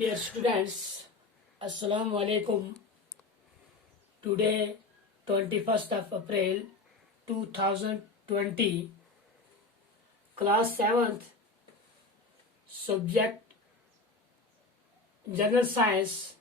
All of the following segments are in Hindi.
Dear students, Assalamu alaikum. Today, 21st of April 2020, class 7th, subject General Science,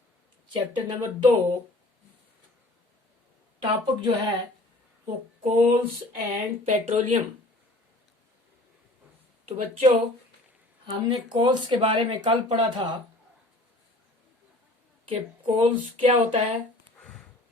chapter number 2, topic जो है वो कोल्स एंड पेट्रोलियम। तो बच्चों, हमने कोल्स के बारे में कल पढ़ा था कि कोल्स क्या होता है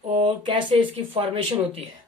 और कैसे इसकी फॉर्मेशन होती है।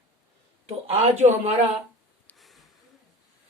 तो आज जो हमारा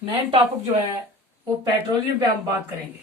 मेन टॉपिक जो है वो पेट्रोलियम पे हम बात करेंगे।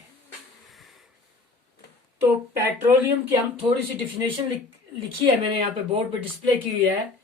तो पेट्रोलियम की हम थोड़ी सी डिफिनेशन लिखी है, मैंने यहाँ पे बोर्ड पे डिस्प्ले की हुई है।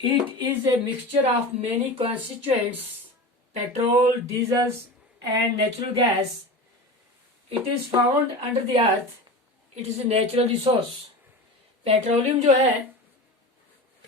It is a mixture of many constituents, petrol, diesels and natural gas. It is found under the earth. It is a natural resource. Petroleum जो है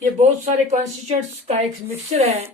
ये बहुत सारे कॉन्स्टिट्यूएंट्स का एक मिक्सचर है,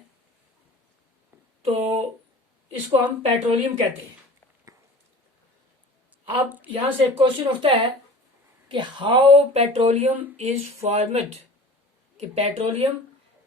तो इसको हम पेट्रोलियम कहते हैं। अब यहां से एक क्वेश्चन उठता है कि हाउ पेट्रोलियम इज फॉर्मड, कि पेट्रोलियम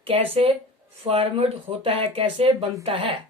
कैसे फॉर्मड होता है, कैसे बनता है।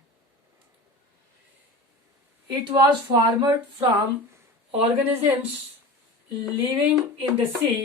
It was formed from organisms living in the sea.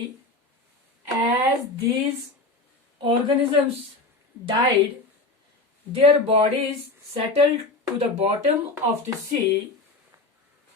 As these organisms died, their bodies settled to the bottom of the sea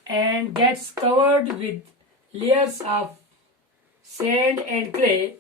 and gets covered with layers of sand and clay.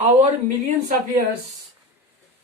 Over millions of years,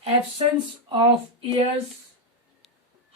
absence of air's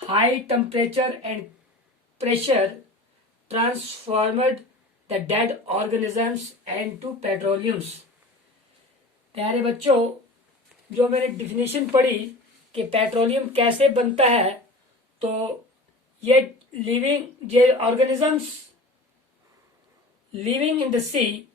high temperature and pressure transformed the dead organisms into petroleums. प्यारे बच्चों, जो मैंने डिफिनेशन पढ़ी कि पेट्रोलियम कैसे बनता है, तो ये ऑर्गेनिजम्स लिविंग इन द सी,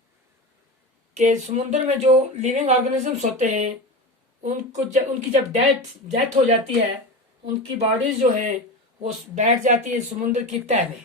के समुद्र में जो लिविंग ऑर्गेनिजम्स होते हैं उनकी जब डेथ हो जाती है, उनकी बॉडीज जो है वो बैठ जाती है समुद्र की तह में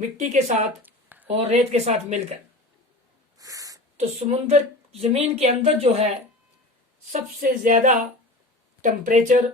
मिट्टी के साथ और रेत के साथ मिलकर। तो समुद्र जमीन के अंदर जो है सबसे ज्यादा टेम्परेचर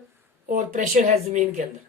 और प्रेशर है जमीन के अंदर,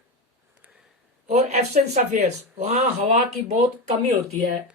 और एब्सेंस ऑफ एयर्स, वहां हवा की बहुत कमी होती है।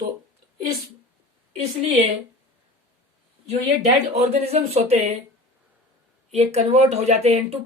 तो इसलिए जो ये डेड ऑर्गेनिजम्स होते हैं ये कन्वर्ट हो जाते हैं इनटू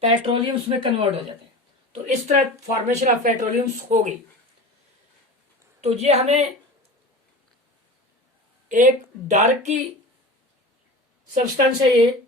पेट्रोलियम्स में कन्वर्ट हो जाते हैं। तो इस तरह फॉर्मेशन ऑफ पेट्रोलियम्स हो गई। तो ये हमें एक डार्की सब्सटेंस है, ये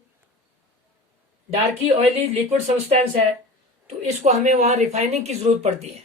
डार्की ऑयली लिक्विड सब्सटेंस है, तो इसको हमें वहां रिफाइनिंग की जरूरत पड़ती है।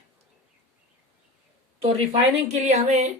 तो रिफाइनिंग के लिए हमें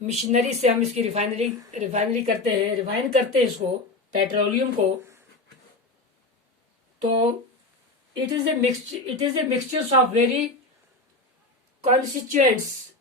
मशीनरी से हम इसकी रिफाइनरी करते हैं, रिफाइन करते हैं इसको पेट्रोलियम को। तो it is a mixture of very constituents.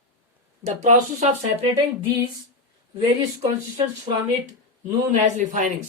The process of separating these various constituents from it known as refining.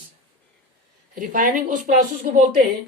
Refining उस प्रोसेस को बोलते हैं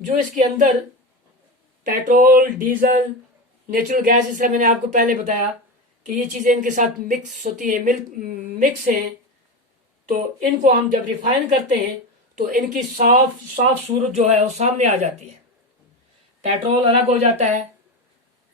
जो इसके अंदर पेट्रोल, डीजल, नेचुरल गैस, इसलिए मैंने आपको पहले बताया कि ये चीजें इनके साथ मिक्स होती है, मिक्स हैं। तो इनको हम जब रिफाइन करते हैं तो इनकी साफ सूरत जो है वो सामने आ जाती है। पेट्रोल अलग हो जाता है,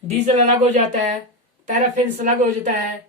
डीजल अलग हो जाता है, पैराफिन्स अलग हो जाता है,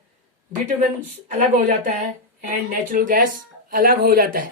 बिटुमेन अलग हो जाता है एंड नेचुरल गैस अलग हो जाता है।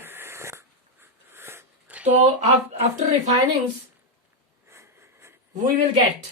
तो आफ्टर रिफाइनिंग्स वी विल गेट,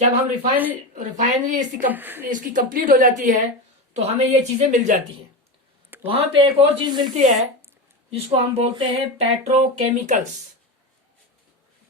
जब हम रिफाइनरी इसकी कंप्लीट हो जाती है तो हमें ये चीजें मिल जाती हैं। वहां पे एक और चीज मिलती है जिसको हम बोलते हैं petrochemicals.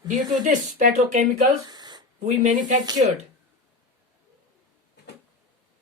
Due to this petrochemicals we manufactured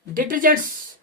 detergents,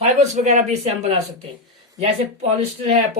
fibres वगैरह भी इससे हम बना सकते हैं, जैसे पॉलिस्टर है,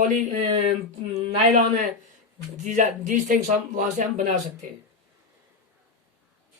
नायलॉन है, दीज थिंग्स हम वहां से हम बना सकते हैं।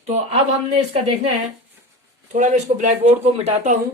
तो अब हमने इसका देखना है, थोड़ा मैं इसको ब्लैक बोर्ड को मिटाता हूं।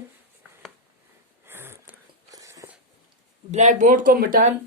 ब्लैक बोर्ड को मिटाने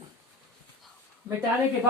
के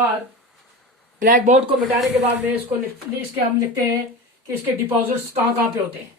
बाद मैं इसको इसके हम लिखते हैं कि इसके डिपॉजिट्स कहाँ कहाँ पे होते हैं,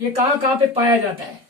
ये कहाँ कहाँ पे पाया जाता है।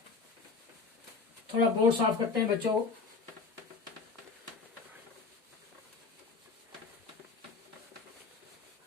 थोड़ा बोर्ड साफ करते हैं बच्चों।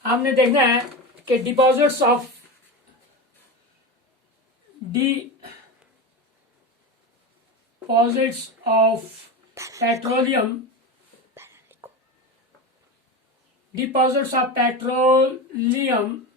हमने देखना है कि deposits of deposits of petroleum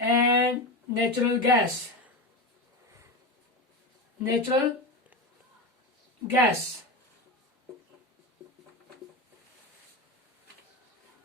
and natural gas.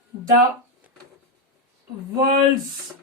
The world's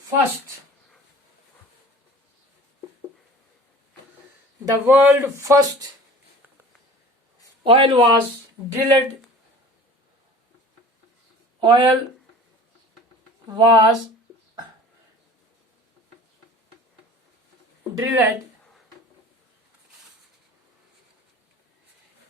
first oil was drilled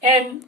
in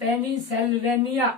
Pennsylvania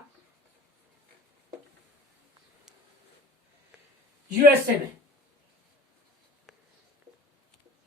USA में,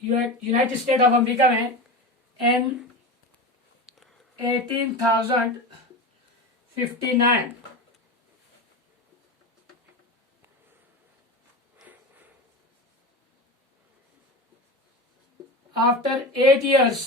यूनाइटेड स्टेट ऑफ अमेरिका में इन 18,059। After 8 years,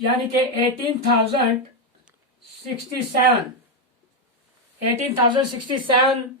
यानी कि 1867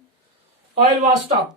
oil was stuck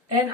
in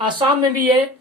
Assam में भी ये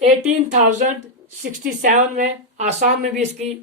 18,067 में आसाम में भी इसकी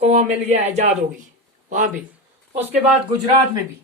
कुआं मिल गया, ईजाद होगी वहां भी। उसके बाद गुजरात में भी,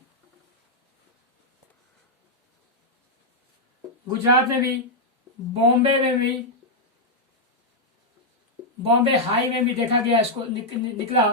बॉम्बे हाई में भी देखा गया इसको निकला।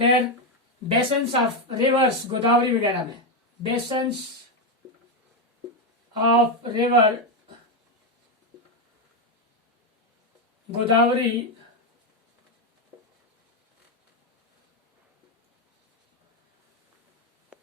फिर बेसन्स ऑफ रिवर्स गोदावरी वगैरह में, basins of river Godavari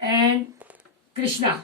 and Krishna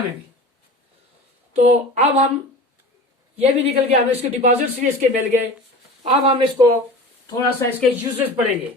में भी। तो अब हम ये भी निकल गया, हमें इसके डिपॉजिट्स भी इसके मिल गए। अब हम इसको थोड़ा सा इसके यूजेस पढ़ेंगे,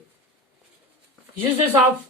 यूजेस ऑफ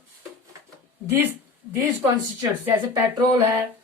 दीज कॉन्स्टिट्यूएंट्स। जैसे पेट्रोल है,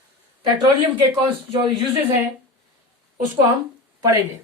पेट्रोलियम के जो यूजेस हैं उसको हम पढ़ेंगे।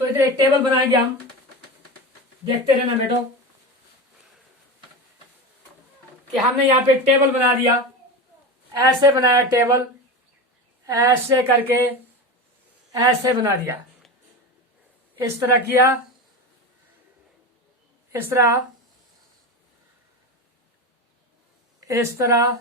तो इधर एक टेबल बनाएंगे हम, देखते रहना बेटो कि हमने यहाँ पे एक टेबल बना दिया, ऐसे बनाया टेबल, ऐसे करके ऐसे बना दिया, इस तरह किया, इस तरह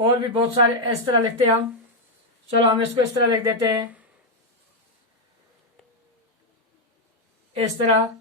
और भी बहुत सारे इस तरह लिखते हैं हम। चलो हम इसको इस तरह लिख देते हैं, इस तरह।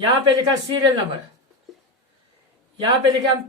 यहां पे लिखा सीरियल नंबर, यहां पे लिखा हम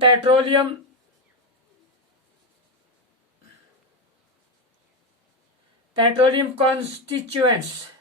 पेट्रोलियम कॉन्स्टिट्यूएंट्स,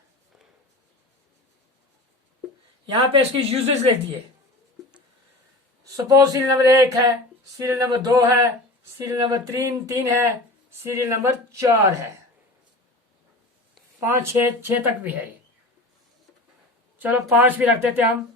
यहां पे इसके यूजेस लिख दिए। सपोज सीरियल नंबर 1 है, सीरियल नंबर 2 है, सीरियल नंबर 3 है, सीरियल नंबर 4 है, 5 6 तक भी है। चलो 5 भी रख देते हम।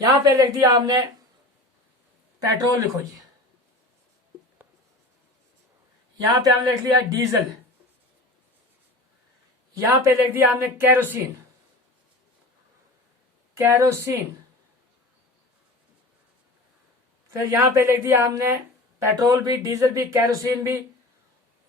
यहां पे लिख दिया हमने पेट्रोल, लिखो जी। यहां पे हमने लिख लिया डीजल, यहां पे लिख दिया हमने केरोसिन। फिर यहां पे लिख दिया हमने पेट्रोल भी, डीजल भी, केरोसिन भी,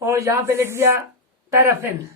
और यहां पे लिख दिया पैराफिन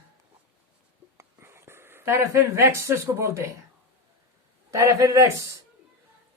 वैक्स इसको बोलते हैं, पैराफिन वैक्स।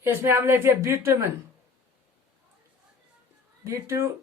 इसमें हमने लिख दिया ब्यूटेमन, बिटुमन।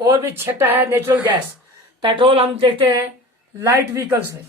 और भी छठा है नेचुरल गैस। पेट्रोल हम देखते हैं लाइट व्हीकल्स में,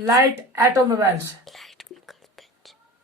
light automobiles,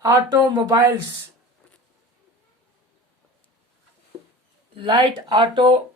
automobiles, light auto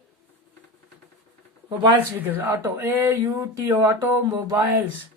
mobiles vehicles, auto AUTO, automobiles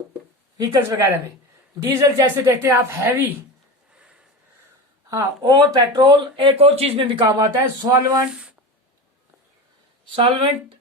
vehicles वगैरह में। डीजल जैसे देखते हैं आप हैवी। हाँ, और पेट्रोल एक और चीज में भी काम आता है, सॉल्वेंट, सॉल्वेंट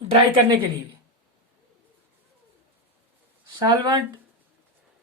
ड्राई करने के लिए, solvent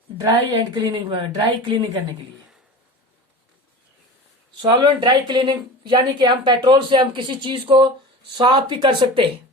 dry and cleaning, dry cleaning करने के लिए। सॉल्वेंट ड्राई क्लीनिंग यानी कि हम पेट्रोल से हम किसी चीज को साफ भी कर सकते हैं,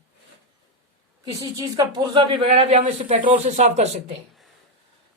किसी चीज का पुर्जा भी वगैरह भी हम इस पेट्रोल से साफ कर सकते हैं।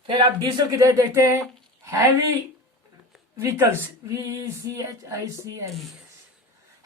फिर आप डीजल की देखते हैं heavy vehicles, VECHICLES,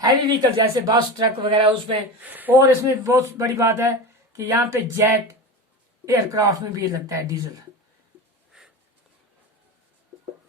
heavy vehicle जैसे बस ट्रक वगैरह उसमें। और इसमें बहुत बड़ी बात है कि यहाँ पे जेट एयरक्राफ्ट में भी लगता है डीजल,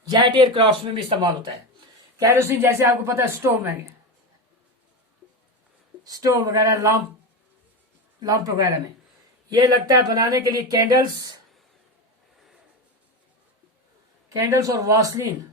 जेट एयरक्राफ्ट में भी इस्तेमाल होता है। कैरोसिन जैसे आपको पता है स्टोव में, स्टोव वगैरह, लैंप वगैरह में ये लगता है बनाने के लिए। कैंडल्स और वैसलीन।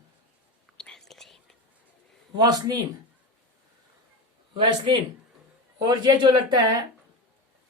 और ये जो लगता है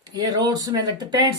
ये रोड्स में लगता है,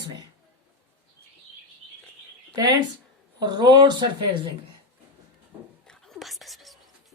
पेंट्स और रोड सरफेसिंग।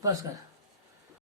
बस कर।